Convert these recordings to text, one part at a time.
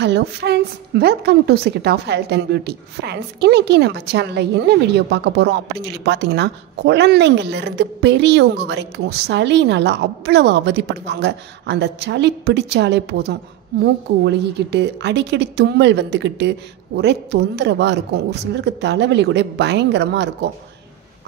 Hello friends, welcome to secret of health and beauty. Friends, இன்றைக்கி நம்ம சேனலில் என்ன வீடியோ பார்க்க போகிறோம் அப்படின்னு சொல்லி பார்த்தீங்கன்னா, குழந்தைங்கள்லேருந்து பெரியவங்க வரைக்கும் சளினால் அவ்வளவு அவதிப்படுவாங்க. அந்த சளி பிடிச்சாலே போதும் மூக்கு ஒழுகிக்கிட்டு அடிக்கடி தும்மல் வந்துக்கிட்டு ஒரே தொந்தரவாக இருக்கும். ஒரு சிலருக்கு தலைவலி கூட பயங்கரமாக இருக்கும்.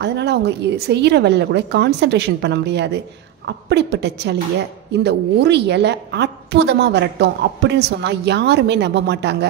அதனால் அவங்க செய்கிற வேலையில் கூட கான்சன்ட்ரேஷன் பண்ண முடியாது. அப்படிப்பட்ட சளியை இந்த ஒரு இலை அற்புதமாக வரட்டும் அப்படின்னு சொன்னால் யாருமே நம்ப மாட்டாங்க.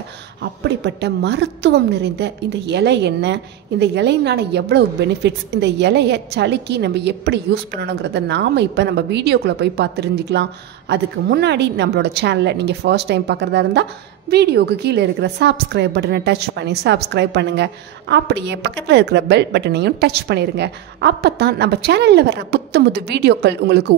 அப்படிப்பட்ட மருத்துவம் நிறைந்த இந்த இலை என்ன, இந்த இலையினால் எவ்வளவு பெனிஃபிட்ஸ், இந்த இலையை சளிக்கு நம்ம எப்படி யூஸ் பண்ணணுங்கிறத நாம் இப்போ நம்ம வீடியோக்குள்ளே போய் பார்த்து தெரிஞ்சுக்கலாம். அதுக்கு முன்னாடி நம்மளோட சேனலை நீங்கள் ஃபர்ஸ்ட் டைம் பார்க்குறதா இருந்தால் வீடியோவுக்கு கீழே இருக்கிற சப்ஸ்கிரைப் பட்டனை டச் பண்ணி சப்ஸ்கிரைப் பண்ணுங்கள். அப்படியே பக்கத்தில் இருக்கிற பெல் பட்டனையும் டச் பண்ணிடுங்க. அப்போ தான் நம்ம சேனலில் வர்ற புத்தம்புது வீடியோக்கள் உங்களுக்கு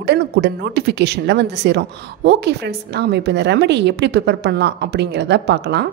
உடனுக்குடன் நோட்டிஃபிகேஷனில் வந்து சேரும். ஓகே ஃப்ரெண்ட்ஸ், நாம் இப்போ இந்த ரெமடியை எப்படி ப்ரிப்பேர் பண்ணலாம் அப்படிங்கிறத பார்க்கலாம்.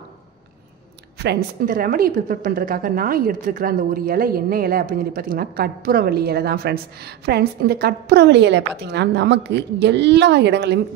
ஃப்ரெண்ட்ஸ், இந்த ரெமடியை ப்ரிப்பேர் பண்ணுறதுக்காக நான் எடுத்துருக்கிற அந்த ஒரு இலை என்ன இலை அப்படின்னு சொல்லி பார்த்தீங்கன்னா கற்பூரவள்ளி இலை தான் ஃப்ரெண்ட்ஸ். இந்த கற்பூரவள்ளி இலை பார்த்திங்கன்னா நமக்கு எல்லா இடங்களிலும்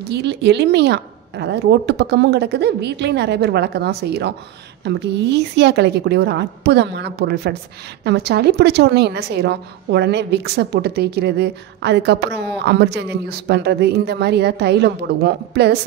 எளிமையாக, அதாவது ரோட்டு பக்கமும் கிடக்குது, வீட்லேயும் நிறைய பேர் வளர்க்க தான் செய்கிறோம். நமக்கு ஈஸியாக கிடைக்கக்கூடிய ஒரு அற்புதமான பொருள் ஃப்ரெண்ட்ஸ். நம்ம சளி பிடிச்ச உடனே என்ன செய்கிறோம், உடனே விக்ஸை போட்டு தேய்க்கிறது, அதுக்கப்புறம் அமிர்தஞ்சன் யூஸ் பண்ணுறது, இந்த மாதிரி ஏதாவது தைலம் போடுவோம், ப்ளஸ்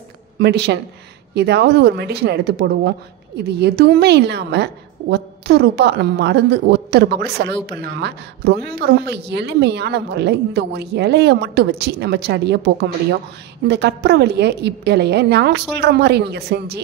மெடிஷன், ஏதாவது ஒரு மெடிஷன் எடுத்து போடுவோம். இது எதுவுமே இல்லாமல் ₹1 நம்ம மருந்து ₹1 கூட செலவு பண்ணாமல் ரொம்ப எளிமையான முறையில் இந்த ஒரு இலையை மட்டும் வச்சு நம்ம சளியை போக்க முடியும். இந்த கற்பூரவள்ளியை இலையை நான் சொல்கிற மாதிரி நீங்கள் செஞ்சு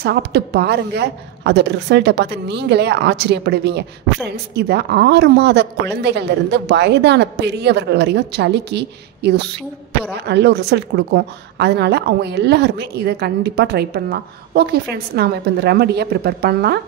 சாப்பிட்டு பாருங்கள். அதோட ரிசல்ட்டை பார்த்து நீங்களே ஆச்சரியப்படுவீங்க ஃப்ரெண்ட்ஸ். இதை 6 மாத குழந்தைகள்லேருந்து வயதான பெரியவர்கள் வரையும் சளிக்கு இது சூப்பராக நல்ல ஒரு ரிசல்ட் கொடுக்கும். அதனால் அவங்க எல்லாருமே இதை கண்டிப்பாக ட்ரை பண்ணலாம். ஓகே ஃப்ரெண்ட்ஸ், நாம் இப்போ இந்த ரெமடியை ப்ரிப்பேர் பண்ணலாம்.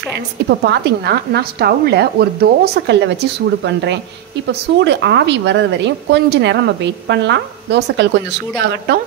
ஃப்ரெண்ட்ஸ், இப்போ பார்த்தீங்கன்னா நான் ஸ்டவ்வில் ஒரு தோசைக்கல்லை வச்சு சூடு பண்ணுறேன். இப்போ சூடு ஆவி வர்றது வரையும் கொஞ்சம் நேரம் நம்ம வெயிட் பண்ணலாம். தோசைக்கல் கொஞ்சம் சூடாகட்டும்.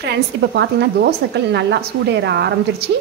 ஃப்ரெண்ட்ஸ், இப்போ பார்த்தீங்கன்னா தோசைக்கல் நல்லா சூடேற ஆரம்பிச்சிருச்சு.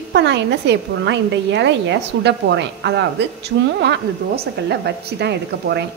இப்போ நான் என்ன செய்ய போகிறேன்னா இந்த இலையை சுட போகிறேன். அதாவது சும்மா இந்த தோசைக்கல்லை வச்சு தான் எடுக்க போகிறேன்.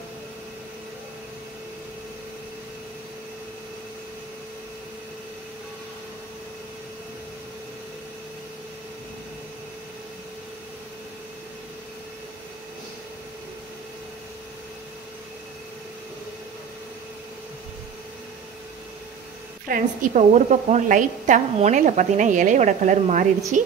ஃப்ரெண்ட்ஸ், இப்போ ஒரு பக்கம் லைட்டாக முனையில் பார்த்தீங்கன்னா இலையோட கலர் மாறிடுச்சு.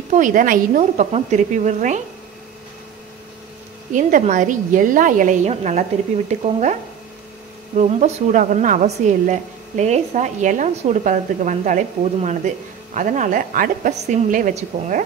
இப்போது இதை நான் இன்னொரு பக்கம் திருப்பி விடுறேன். இந்த மாதிரி எல்லா இலையையும் நல்லா திருப்பி விட்டுக்கோங்க. ரொம்ப சூடாகணும்னு அவசியம் இல்லை. லேசாக இளம் சூடு பதத்துக்கு வந்தாலே போதுமானது. அதனால் அடுப்பை சிம்லே வச்சுக்கோங்க.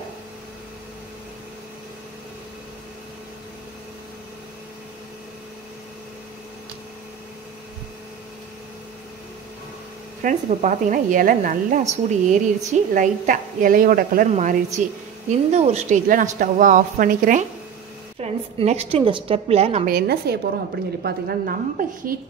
ஃப்ரெண்ட்ஸ், இப்போ பார்த்தீங்கன்னா இலை நல்லா சூடு ஏறிடுச்சு. லைட்டாக இலையோட கலர் மாறிடுச்சு. இந்த ஒரு ஸ்டேஜில் நான் ஸ்டவ்வை ஆஃப் பண்ணிக்கிறேன். ஃப்ரெண்ட்ஸ், நெக்ஸ்ட் இந்த ஸ்டெப்பில் நம்ம என்ன செய்ய போகிறோம் அப்படின்னு சொல்லி பார்த்தீங்கன்னா, நம்ம ஹீட்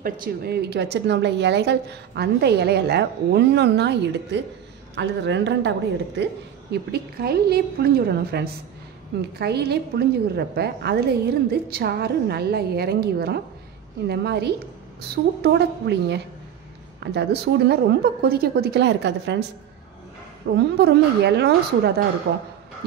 வச்சுருந்தோம்ல இலைகள், அந்த இலையில ஒன்றா எடுத்து அல்லது 2 கூட எடுத்து இப்படி கையிலே புழிஞ்சு விடணும். ஃப்ரெண்ட்ஸ், நீங்கள் கையிலே புழிஞ்சு விடுறப்ப அதில் இருந்து சாறு நல்லா இறங்கி வரும். இந்த மாதிரி சூட்டோட புளிங்க. அதாவது சூடுனா ரொம்ப கொதிக்கலாம் இருக்காது ஃப்ரெண்ட்ஸ். ரொம்ப இளம் சூடாக தான் இருக்கும்.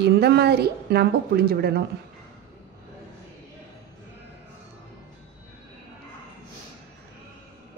இந்த மாதிரி நம்ம புழிஞ்சு விடணும்.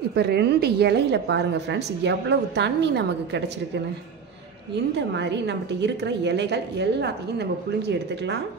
இப்போ 2 இலையில பாருங்கள் ஃப்ரெண்ட்ஸ் எவ்வளவு தண்ணி நமக்கு கிடச்சிருக்குன்னு. இந்த மாதிரி நம்மகிட்ட இருக்கிற இலைகள் எல்லாத்தையும் நம்ம புழிஞ்சு எடுத்துக்கலாம்.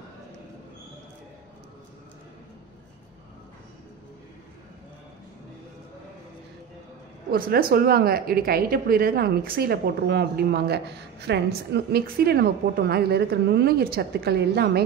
ஒரு சிலர் சொல்லுவாங்க, இப்படி கைட்டை புளியறதுக்கு நாங்கள் மிக்சியில் போட்டுருவோம் அப்படிம்பாங்க. ஃப்ரெண்ட்ஸ், மிக்சியில் நம்ம போட்டோம்னா இதில் இருக்கிற நுண்ணுயிர் சத்துக்கள் எல்லாமே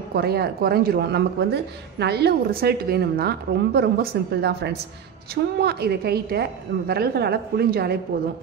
குறைஞ்சிரும். நமக்கு வந்து நல்ல ஒரு ரிசல்ட் வேணும்னா ரொம்ப சிம்பிள் தான் ஃப்ரெண்ட்ஸ். சும்மா இதை கைட்டை நம்ம விரல்களால் புளிஞ்சாலே போதும்.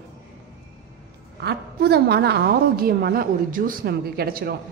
அற்புதமான ஆரோக்கியமான ஒரு ஜூஸ் நமக்கு கிடச்சிரும்.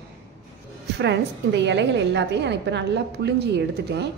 ஃப்ரெண்ட்ஸ், இந்த இலைகள் எல்லாத்தையும் நான் இப்போ நல்லா புளிஞ்சு எடுத்துட்டேன்.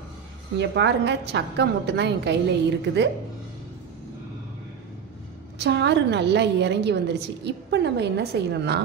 இங்கே பாருங்கள், சக்கை மட்டும்தான் என் கையில் இருக்குது. சாறு நல்லா இறங்கி வந்துருச்சு. இப்போ நம்ம என்ன செய்யணும்னா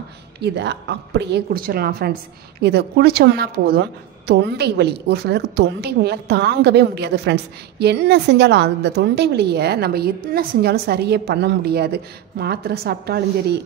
இதை அப்படியே குடிச்சிடலாம் ஃப்ரெண்ட்ஸ். இதை குடித்தோம்னா போதும், தொண்டை வலி, ஒரு சிலருக்கு தொண்டை வலிலாம் தாங்கவே முடியாது ஃப்ரெண்ட்ஸ். என்ன செஞ்சாலும் அந்த தொண்டை வலியை நம்ம என்ன செஞ்சாலும் சரியே பண்ண முடியாது. மாத்திரை சாப்பிட்டாலும் சரி,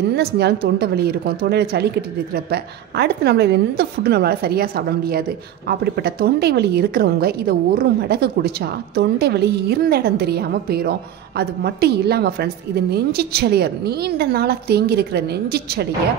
என்ன செஞ்சாலும் தொண்டை வலி இருக்கும், தொண்டையில் சளி கட்டிட்டு இருக்கிறப்ப அடுத்து நம்மளால் எந்த ஃபுட்டு நம்மளால் சரியாக சாப்பிட முடியாது. அப்படிப்பட்ட தொண்டை வலி இருக்கிறவங்க இதை ஒரு மடக்கு குடித்தா தொண்டை வலி இருந்த இடம் தெரியாமல் போயிடும். அது மட்டும் இல்லாமல் ஃப்ரெண்ட்ஸ், இது நெஞ்சு சளியை நீண்ட நாளாக தேங்கி இருக்கிற நெஞ்சு சளியை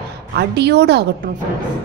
அடியோடு அகற்றும் ஃப்ரெண்ட்ஸ்.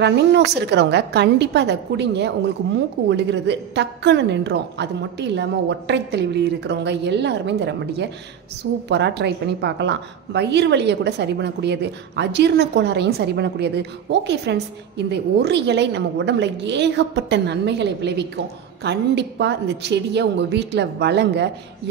ரன்னிங் நோஸ் இருக்கிறவங்க கண்டிப்பாக அதை குடிங்க, உங்களுக்கு மூக்கு ஒழுகிறது டக்குன்னு நின்றோம். அது மட்டும் இல்லாமல் ஒற்றை தலைவலி இருக்கிறவங்க எல்லாருமே இந்த ரெமடியை சூப்பராக ட்ரை பண்ணி பார்க்கலாம். வயிறு வலியை கூட சரி பண்ணக்கூடியது, அஜீரண கோளாறையும் சரி பண்ணக்கூடியது. ஓகே ஃப்ரெண்ட்ஸ், இந்த ஒரு இலை நம்ம உடம்புல ஏகப்பட்ட நன்மைகளை விளைவிக்கும். கண்டிப்பாக இந்த செடியை உங்கள் வீட்டில் வளங்க.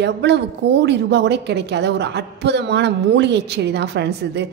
எவ்வளவு கோடி ரூபாய் கூட கிடைக்காத ஒரு அற்புதமான மூலிகை செடி தான் ஃப்ரெண்ட்ஸ் இது.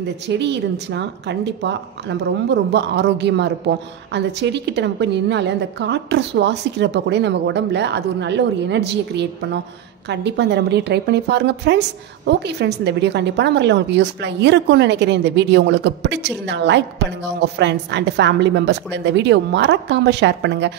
இந்த செடி இருந்துச்சுன்னா கண்டிப்பாக நம்ம ரொம்ப ரொம்ப ஆரோக்கியமாக இருப்போம். அந்த செடிக்கிட்ட நம்ம போய் நின்னாலே அந்த காற்று சுவாசிக்கிறப்ப கூட நம்ம உடம்புல அது ஒரு நல்ல ஒரு எனர்ஜியை க்ரியேட் பண்ணோம். கண்டிப்பாக இந்த ரெமடியை ட்ரை பண்ணி பாருங்கள் ஃப்ரெண்ட்ஸ். ஓகே ஃப்ரெண்ட்ஸ், இந்த வீடியோ கண்டிப்பான முறையில் உங்களுக்கு யூஸ்ஃபுல்லாக இருக்கும்னு நினைக்கிறேன். இந்த வீடியோ உங்களுக்கு பிடிச்சிருந்தால் லைக் பண்ணுங்கள், உங்கள் ஃப்ரெண்ட்ஸ் அண்ட் ஃபேமிலி மெம்பர்ஸ் கூட இந்த வீடியோ மறக்காமல் ஷேர் பண்ணுங்கள்.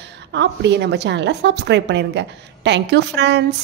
அப்படியே நம்ம சேனலை சப்ஸ்கிரைப் பண்ணிடுங்க. Thank you friends.